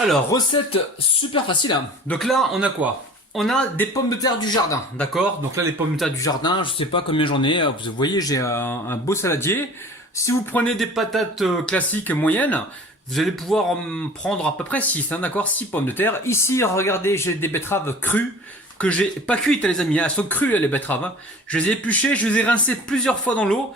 Alors, recette super facile, hein. Donc là, on a quoi? On a des pommes de terre du jardin, d'accord? Donc là, les pommes de terre du jardin, je sais pas combien j'en ai. Vous voyez, j'ai un beau saladier. Si vous prenez des patates classiques moyennes, vous allez pouvoir en prendre à peu près 6, hein, d'accord? 6 pommes de terre. Ici, regardez, j'ai des betteraves crues que j'ai pas cuites, les amis, hein. Elles sont crues, les betteraves, hein. Je les ai épluchées, je les ai rincées plusieurs fois dans l'eau,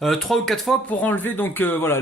3 ou 4 fois pour enlever donc voilà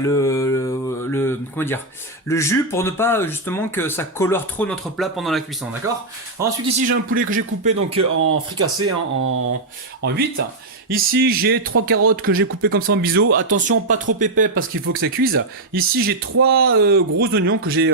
comment dire, le jus, pour ne pas justement que ça colore trop notre plat pendant la cuisson, d'accord? Ensuite ici j'ai un poulet que j'ai coupé donc en fricassé, hein, en 8. Ici j'ai 3 carottes que j'ai coupées comme ça en biseau. Attention, pas trop épais parce qu'il faut que ça cuise. Ici j'ai 3 gros oignons que j'ai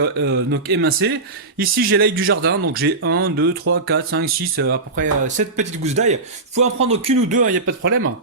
donc émincés. Ici j'ai l'ail du jardin, donc j'ai 1, 2, 3, 4, 5, 6, à peu près 7 petites gousses d'ail. Faut en prendre qu'une ou deux, il n'y a pas de problème.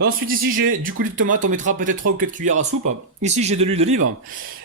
Ensuite ici j'ai du coulis de tomate, on mettra peut-être 3 ou 4 cuillères à soupe. Ici j'ai de l'huile d'olive.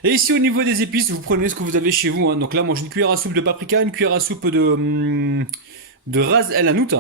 Et ici au niveau des épices, vous prenez ce que vous avez chez vous, hein. Donc là moi j'ai une cuillère à soupe de paprika, une cuillère à soupe de ras el hanout,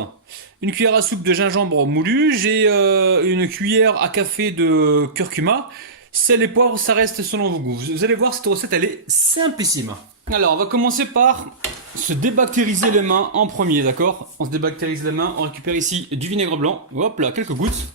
une cuillère à soupe de gingembre moulu, j'ai une cuillère à café de curcuma, sel et poivre, ça reste selon vos goûts. Vous allez voir, cette recette elle est simplissime. Alors on va commencer par se débactériser les mains en premier, d'accord? On se débactérise les mains, on récupère ici du vinaigre blanc, hop là, quelques gouttes,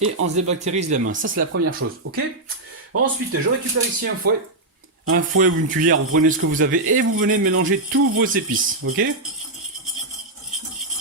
et on se débactérise les mains, ça c'est la première chose, ok? Ensuite je récupère ici un fouet ou une cuillère, vous prenez ce que vous avez et vous venez mélanger tous vos épices, ok?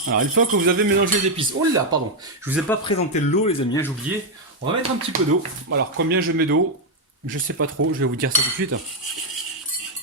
Alors une fois que vous avez mélangé les épices, oh là, pardon, je vous ai pas présenté l'eau les amis, hein, j'ai oublié. On va mettre un petit peu d'eau. Alors combien je mets d'eau? Je sais pas trop, je vais vous dire ça tout de suite.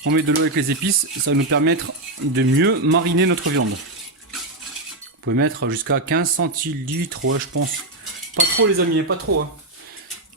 On met de l'eau avec les épices, ça va nous permettre de mieux mariner notre viande. Vous pouvez mettre jusqu'à 15 centilitres, ouais je pense. Pas trop les amis, pas trop, hein.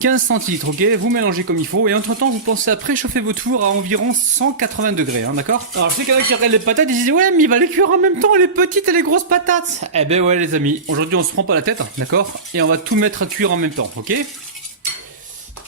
15 centilitres, ok, vous mélangez comme il faut, et entre temps vous pensez à préchauffer votre four à environ 180 degrés, hein, d'accord? Alors je sais qu'il y en a qui regardent les patates, ils disent ouais mais il va les cuire en même temps, les petites et les grosses patates. Eh ben ouais les amis, aujourd'hui on se prend pas la tête, d'accord? Et on va tout mettre à cuire en même temps, ok?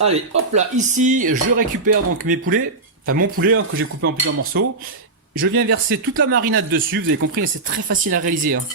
Allez, hop là, ici je récupère donc mes poulets, enfin mon poulet hein, que j'ai coupé en plusieurs morceaux. Je viens verser toute la marinade dessus, vous avez compris, c'est très facile à réaliser, hein.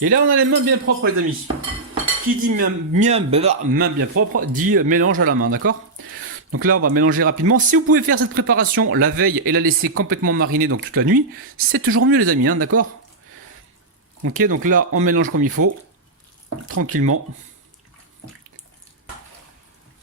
Et là on a les mains bien propres les amis. Qui dit main bien propre, dit mélange à la main, d'accord? Donc là, on va mélanger rapidement. Si vous pouvez faire cette préparation la veille et la laisser complètement mariner donc toute la nuit, c'est toujours mieux les amis, hein, d'accord? Ok, donc là, on mélange comme il faut, tranquillement.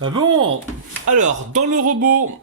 Ah bon? Alors, dans le robot,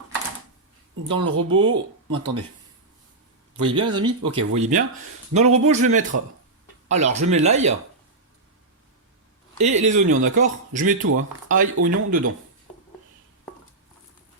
attendez. Vous voyez bien les amis? Ok, vous voyez bien. Dans le robot, je vais mettre, alors je mets l'ail. Et les oignons, d'accord? Je mets tout, hein. Ail, oignon dedans.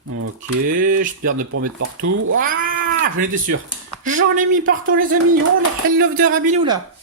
Ok, j'espère ne pas en mettre partout. Ah, j'en étais sûr. J'en ai mis partout, les amis. Oh, la hell love de Rabinou, là.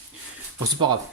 Bon, c'est pas grave.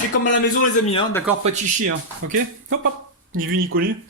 C'est comme à la maison, les amis, hein. D'accord? Pas de chichi, hein. Ok? Hop, hop. Ni vu, ni connu.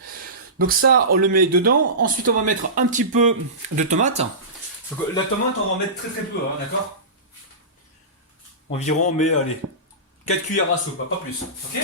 Donc ça, on le met dedans. Ensuite, on va mettre un petit peu de tomate. Donc, la tomate, on va en mettre très très peu, hein. D'accord? Environ, mais allez, 4 cuillères à soupe, pas plus. Ok?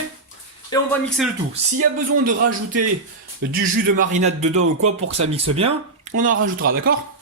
Et on va mixer le tout. S'il y a besoin de rajouter du jus de marinade dedans ou quoi pour que ça mixe bien, on en rajoutera, d'accord?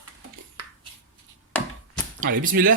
Allez, bismillah.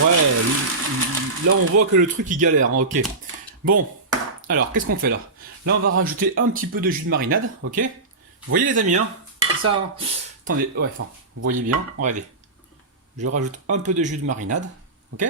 Ouais, là on voit que le truc il galère, hein, ok. Bon, alors qu'est-ce qu'on fait là? Là on va rajouter un petit peu de jus de marinade, ok? Vous voyez les amis, hein? Ça, hein. Attendez, ouais, enfin, vous voyez bien, regardez. Je rajoute un peu de jus de marinade, ok?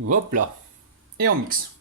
Hop là. Et on mixe.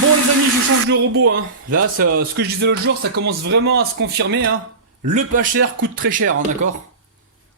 Bon les amis, je change de robot, hein. Là, ce que je disais l'autre jour, ça commence vraiment à se confirmer, hein. Le pas cher coûte très cher, hein, d'accord?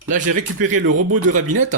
Là, j'ai récupéré le robot de Rabinette.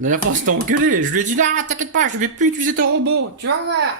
La dernière fois, c'était engueulé. Je lui ai dit, non, t'inquiète pas, je vais plus utiliser ton robot, tu vas voir.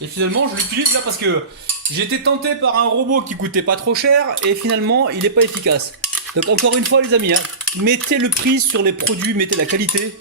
Et finalement, je l'utilise là parce que j'ai été tenté par un robot qui coûtait pas trop cher et finalement, il n'est pas efficace. Donc encore une fois les amis, hein, mettez le prix sur les produits, mettez la qualité,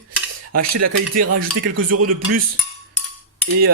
achetez de la qualité, rajoutez quelques euros de plus et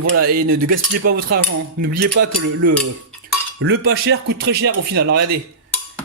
voilà, et ne gaspillez pas votre argent, hein. N'oubliez pas que le pas cher coûte très cher au final. Alors regardez,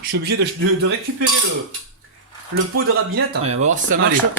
je suis obligé de récupérer le pot de Rabinette. Allez, on va voir si ça marche. Allez.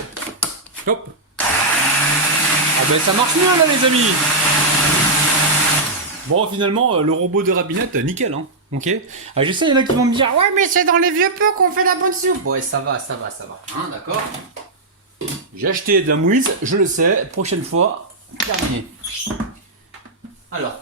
Hop. Ah ben ça marche bien là les amis. Bon finalement le robot de Rabinette, nickel hein. Ok. Ah, je sais, il y en a qui vont me dire ouais mais c'est dans les vieux pots qu'on fait la bonne soupe. Ouais ça va. Hein, d'accord. J'ai acheté de la mouise, je le sais, prochaine fois, terminé. Alors,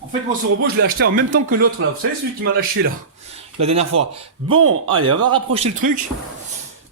en fait moi ce robot je l'ai acheté en même temps que l'autre là, vous savez celui qui m'a lâché là, la dernière fois. Bon, allez, on va rapprocher le truc.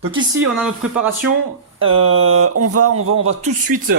Donc ici on a notre préparation, on va tout de suite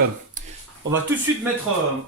mettre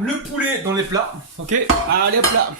le poulet dans les plats, ok. Allez hop là,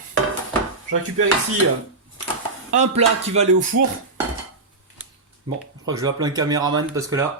je récupère ici un plat qui va aller au four. Bon, je crois que je vais appeler un caméraman parce que là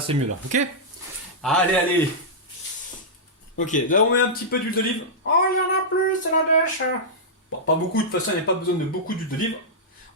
c'est mieux là, ok. Allez. Ok, là on met un petit peu d'huile d'olive. Oh, il y en a plus, c'est la dèche. Bon, pas beaucoup, de toute façon il n'y a pas besoin de beaucoup d'huile d'olive.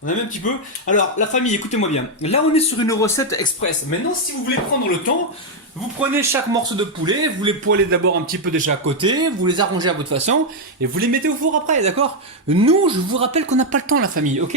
On a mis un petit peu. Alors, la famille, écoutez-moi bien. Là, on est sur une recette express. Maintenant, si vous voulez prendre le temps, vous prenez chaque morceau de poulet, vous les poêlez d'abord un petit peu de chaque côté, vous les arrangez à votre façon, et vous les mettez au four après, d'accord? Nous, je vous rappelle qu'on n'a pas le temps, la famille, ok?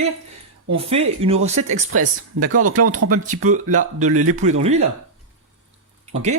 On fait une recette express, d'accord? Donc là, on trempe un petit peu là, les poulets dans l'huile, ok?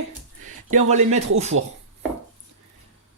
Et on va les mettre au four.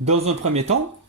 Dans un premier temps.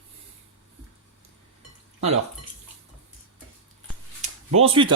Alors... Bon, ensuite,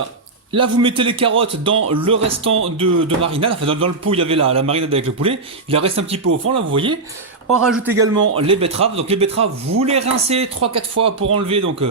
là vous mettez les carottes dans le restant de marinade, enfin dans le pot il y avait la marinade avec le poulet, il en reste un petit peu au fond là vous voyez. On rajoute également les betteraves, donc les betteraves vous les rincez 3-4 fois pour enlever donc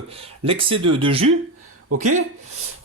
l'excès de jus, ok.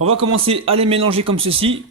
On va commencer à les mélanger comme ceci.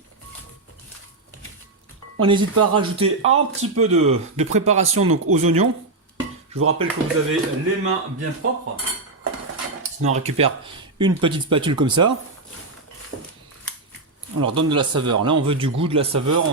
On n'hésite pas à rajouter un petit peu de préparation donc aux oignons. Je vous rappelle que vous avez les mains bien propres, sinon on récupère une petite spatule comme ça. On leur donne de la saveur. Là, on veut du goût, de la saveur.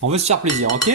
On veut se faire plaisir, ok?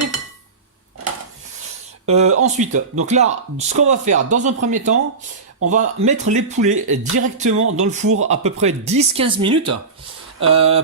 Ensuite, donc là, ce qu'on va faire, dans un premier temps, on va mettre les poulets directement dans le four à peu près 10-15 minutes.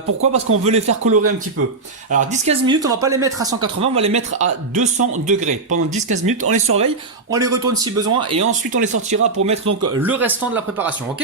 Pourquoi? Parce qu'on veut les faire colorer un petit peu. Alors 10-15 minutes, on va pas les mettre à 180, on va les mettre à 200 degrés. Pendant 10-15 minutes, on les surveille, on les retourne si besoin, et ensuite on les sortira pour mettre donc le restant de la préparation, ok?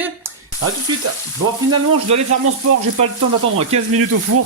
A tout de suite. Bon, finalement, je dois aller faire mon sport. J'ai pas le temps d'attendre 15 minutes au four.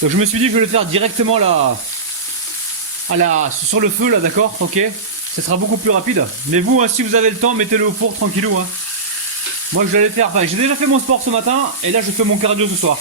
Donc, je me suis dit, je vais le faire directement là, sur le feu, là, d'accord? Ok. Ça sera beaucoup plus rapide. Mais vous, hein, si vous avez le temps, mettez-le au four tranquillou. Hein. Moi, je vais aller faire. Enfin, j'ai déjà fait mon sport ce matin. Et là, je fais mon cardio ce soir.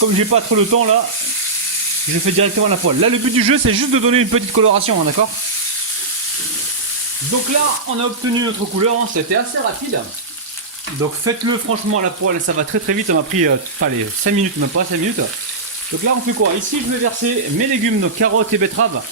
Comme j'ai pas trop le temps, là, je fais directement à la poêle. Là, le but du jeu, c'est juste de donner une petite coloration, hein, d'accord? Donc là, on a obtenu notre couleur. Hein. C'était assez rapide. Donc faites-le franchement à la poêle, ça va très très vite, ça m'a pris 5 minutes, même pas 5 minutes. Donc là on fait quoi? Ici je vais verser mes légumes, donc carottes et betteraves.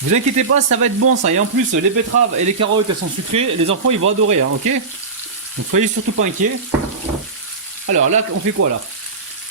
Vous inquiétez pas, ça va être bon ça, et en plus les betteraves et les carottes elles sont sucrées, les enfants ils vont adorer, hein, ok? Donc soyez surtout pas inquiets. Alors là on fait quoi là?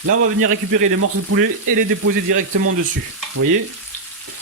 Là on va venir récupérer les morceaux de poulet et les déposer directement dessus, vous voyez?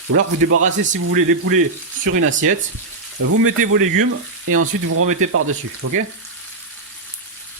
Ou alors vous débarrassez si vous voulez les poulets sur une assiette, vous mettez vos légumes et ensuite vous remettez par dessus, ok?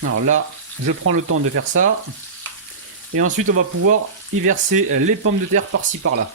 Alors là, je prends le temps de faire ça. Et ensuite, on va pouvoir y verser les pommes de terre par-ci, par-là.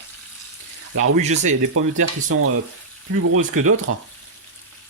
Alors oui, je sais, il y a des pommes de terre qui sont plus grosses que d'autres.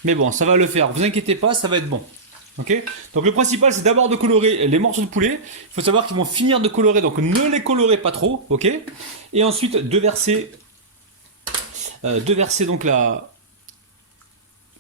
Mais bon, ça va le faire. Vous inquiétez pas, ça va être bon. Ok? Donc le principal, c'est d'abord de colorer les morceaux de poulet. Il faut savoir qu'ils vont finir de colorer, donc ne les colorez pas trop. Ok? Et ensuite, de verser donc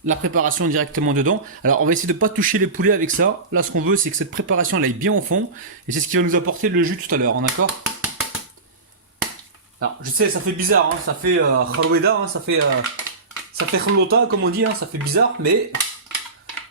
la préparation directement dedans. Alors on va essayer de ne pas toucher les poulets avec ça. Là ce qu'on veut c'est que cette préparation elle aille bien au fond. Et c'est ce qui va nous apporter le jus tout à l'heure, d'accord? Alors je sais ça fait bizarre, hein, ça fait khalweda, hein, ça fait khalota comme on dit, hein, ça fait bizarre. Mais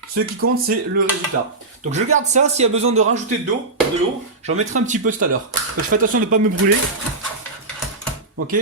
ce qui compte c'est le résultat. Donc je garde ça, s'il y a besoin de rajouter de l'eau, j'en mettrai un petit peu tout à l'heure. Je fais attention de ne pas me brûler. Ok,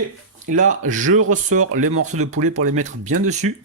là je ressors les morceaux de poulet pour les mettre bien dessus.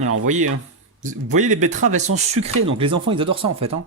Alors vous voyez, hein, les betteraves elles sont sucrées, donc les enfants ils adorent ça en fait. Hein.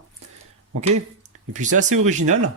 Ok. Et puis c'est assez original.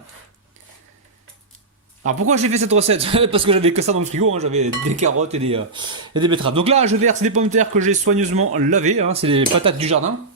Alors pourquoi j'ai fait cette recette? Parce que j'avais que ça dans le frigo, hein, j'avais des carottes et des betteraves. Donc là je verse les pommes de terre que j'ai soigneusement lavées, hein, c'est les patates du jardin.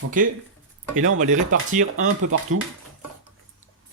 Ok. Et là on va les répartir un peu partout.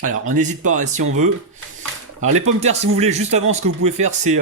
Alors on n'hésite pas hein, si on veut. Alors les pommes de terre si vous voulez, juste avant ce que vous pouvez faire c'est...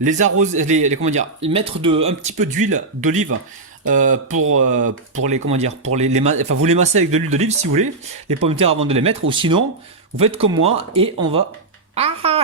les arroser, comment dire, mettre un petit peu d'huile d'olive pour les comment dire, enfin vous les massez avec de l'huile d'olive si vous voulez, les pommes de terre avant de les mettre, ou sinon vous faites comme moi et on va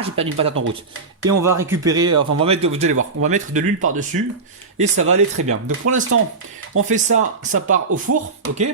j'ai perdu une patate en route et on va récupérer, enfin on va mettre, vous allez voir, on va mettre de l'huile par dessus et ça va aller très bien. Donc pour l'instant on fait ça, ça part au four, ok.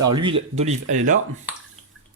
Alors l'huile d'olive elle est là,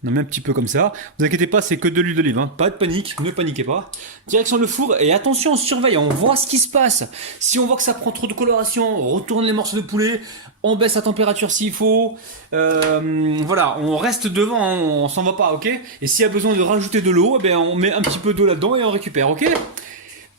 On en met un petit peu comme ça. Vous inquiétez pas, c'est que de l'huile d'olive, hein. Pas de panique, ne paniquez pas. Direction le four et attention, on surveille, on voit ce qui se passe. Si on voit que ça prend trop de coloration, on retourne les morceaux de poulet, on baisse la température s'il faut. Voilà, on reste devant, hein, on s'en va pas, ok? Et s'il y a besoin de rajouter de l'eau, eh ben, on met un petit peu d'eau là-dedans et on récupère, ok?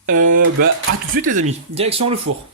À tout de suite les amis, direction le four.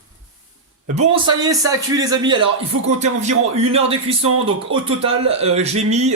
Bon, ça y est, ça a cuit les amis. Alors, il faut compter environ 1 heure de cuisson. Donc, au total, j'ai mis...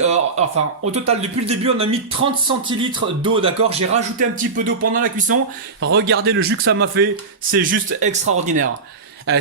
au total, depuis le début, on a mis 30 centilitres d'eau, d'accord? J'ai rajouté un petit peu d'eau pendant la cuisson. Regardez le jus que ça m'a fait. C'est juste extraordinaire.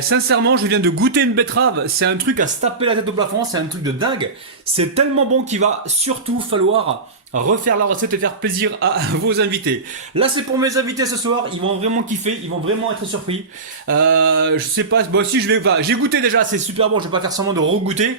Sincèrement, je viens de goûter une betterave. C'est un truc à se taper la tête au plafond. C'est un truc de dingue. C'est tellement bon qu'il va surtout falloir refaire la recette et faire plaisir à vos invités. Là, c'est pour mes invités ce soir. Ils vont vraiment kiffer. Ils vont vraiment être surpris. Je sais pas. Bon, si je vais... Enfin, j'ai goûté déjà. C'est super bon. Je vais pas faire semblant de regoûter.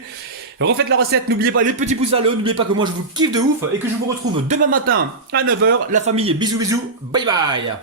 Refaites la recette. N'oubliez pas les petits pouces vers le haut. N'oubliez pas que moi, je vous kiffe de ouf. Et que je vous retrouve demain matin à 9h. La famille, bisous, bisous. Bye bye.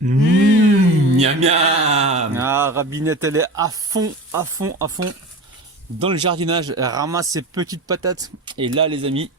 Miam miam. Ah, Rabinette, elle est à fond dans le jardinage. Elle ramasse ses petites patates. Et là, les amis,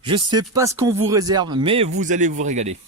je sais pas ce qu'on vous réserve, mais vous allez vous régaler.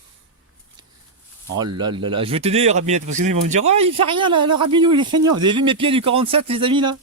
Oh là là là, je vais t'aider, Rabinette, parce qu'ils vont me dire, oh, il fait rien là, le Rabinou, il est feignant. Vous avez vu mes pieds du 47, les amis, là?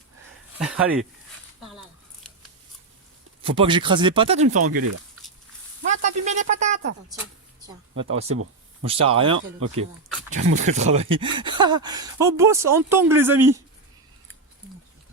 Allez. Par là. Faut pas que j'écrase les patates, je vais me faire engueuler là. Ah, t'as abîmé les patates. Attends, tiens. Attends, c'est bon. Moi, je sers à rien. Le Ok. travail. Tu vas montrer le travail. On bosse en tongs, les amis.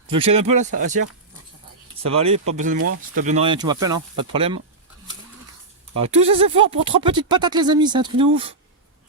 Tu veux que je t'aide un peu là, Assière? Ça va aller, pas besoin de moi. Si t'as besoin de rien, tu m'appelles, hein, pas de problème. Ah, tous ces efforts pour 3 petites patates, les amis, c'est un truc de ouf.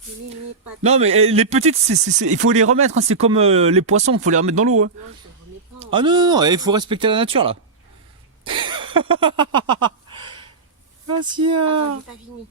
Les patates. Non, mais les petites, il faut les remettre, hein, c'est comme les poissons, il faut les remettre dans l'eau. Hein. Non, je ne remets pas. Ah non, il faut respecter la nature là. Assière. Attends, j'ai pas fini.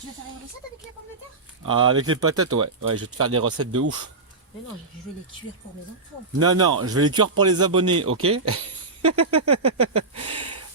Tu veux faire une recette avec les pommes de terre? Ah, avec les patates, ouais, je vais te faire des recettes de ouf. Mais non, je vais les cuire pour mes enfants. Non, je vais les cuire pour les abonnés, ok?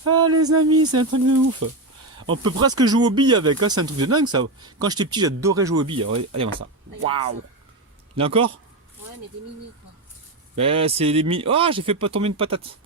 Ah les amis, c'est un truc de ouf. On peut presque jouer aux billes avec, hein, c'est un truc de dingue ça. Quand j'étais petit, j'adorais jouer aux billes. Regardez-moi ça. Waouh! Il y en a encore? Ouais, mais des mini quoi. C'est des mi... Oh, j'ai fait pas tomber une patate.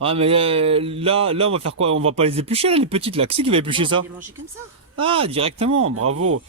Ah mais là, on va faire quoi? On va pas les éplucher là, les petites là. Qui c'est qui va éplucher ça? On va les manger comme ça. Ah, directement, bravo.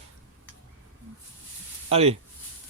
Allez,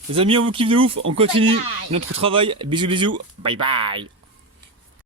les amis, on vous kiffe de ouf. On continue Bye bye. notre travail. Bisous, bisous. Bye bye.